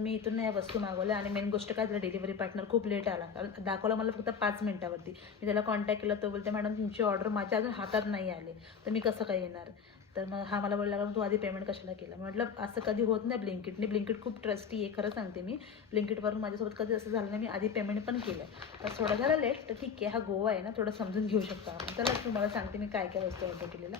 मी इथून नाही वस्तू मागवल्या आणि मेन गोष्ट काय झालं, डिलिव्हरी पार्टनर खूप लेट आला. कारण दाखवला मला फक्त 5 मिनिटावरती. मी त्याला कॉन्टॅक्ट केला, तो बोलते मॅडम तुमची ऑर्डर माझ्या अजून हातात नाही आले, तर मी कसं काय येणार. तर मग हा मला बोलला तू आधी पेमेंट कशाला केलं. म्हटलं असं कधी होत नाही ब्लिंकिटने. ब्लिंकिट खूप ट्रस्टी आहे, खरं सांगते मी. ब्लिंकिटवरून माझ्यासोबत कधी असं झालं नाही, मी आधी पेमेंट पण केलं. तर थोडं झालं लेट, तर ठीक आहे, हा गोवा आहे ना, थोडं समजून घेऊ शकतो आपण. चला तुम्हाला सांगते मी काय काय वस्तू ऑर्डर केलेल्या.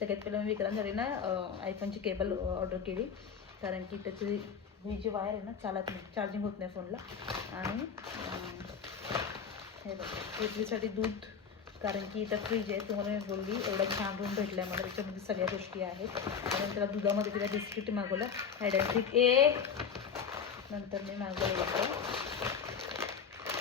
सगळ्यात पहिलं मी विक्रांतसाठी ना आयफोनची केबल ऑर्डर केली, कारण की त्याची ही जी वायर आहे ना चालत नाही, चार्जिंग होत नाही फोनला. आणि हे बघा इडलीसाठी दूध, कारण की इथं फ्रीज आहे. तुम्हाला मी बोलली एवढा छान रूम भेटला आहे मला, त्याच्यामध्ये सगळ्या गोष्टी आहेत. आणि त्याला दुधामध्ये तिला बिस्किट मागवलं ॲडॅन्टिक नंतर मी मागवलं होतं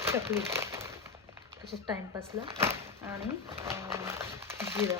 चॉकलेट तसेच टाईमपासला. आणि जिरा.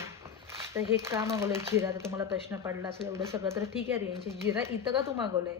तर हे का मागवलं आहे जिरा, तर तुम्हाला प्रश्न पडला असेल एवढं सगळं, तर ठीक आहे रियांची जिरा इथं का तू मागवलं आहे,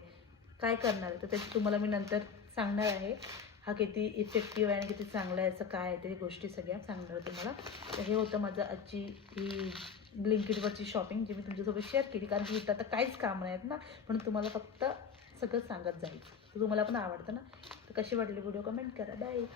काय करणार आहे, तर त्याची तुम्हाला मी नंतर सांगणार आहे. हा किती इफेक्टिव्ह आहे आणि किती चांगला आहे, असं काय आहे ते गोष्टी सगळ्या सांगणार तुम्हाला. तर हे होतं माझं आजची ही ब्लिंकिटवरची शॉपिंग, जी मी तुमच्यासोबत शेअर केली. कारण की इथं आता काहीच काम नाहीत ना, पण तुम्हाला फक्त सगळं सांगत जाईल. तर तुम्हाला पण आवडतं ना. तर कशी वाटली व्हिडिओ कमेंट करा. बाय.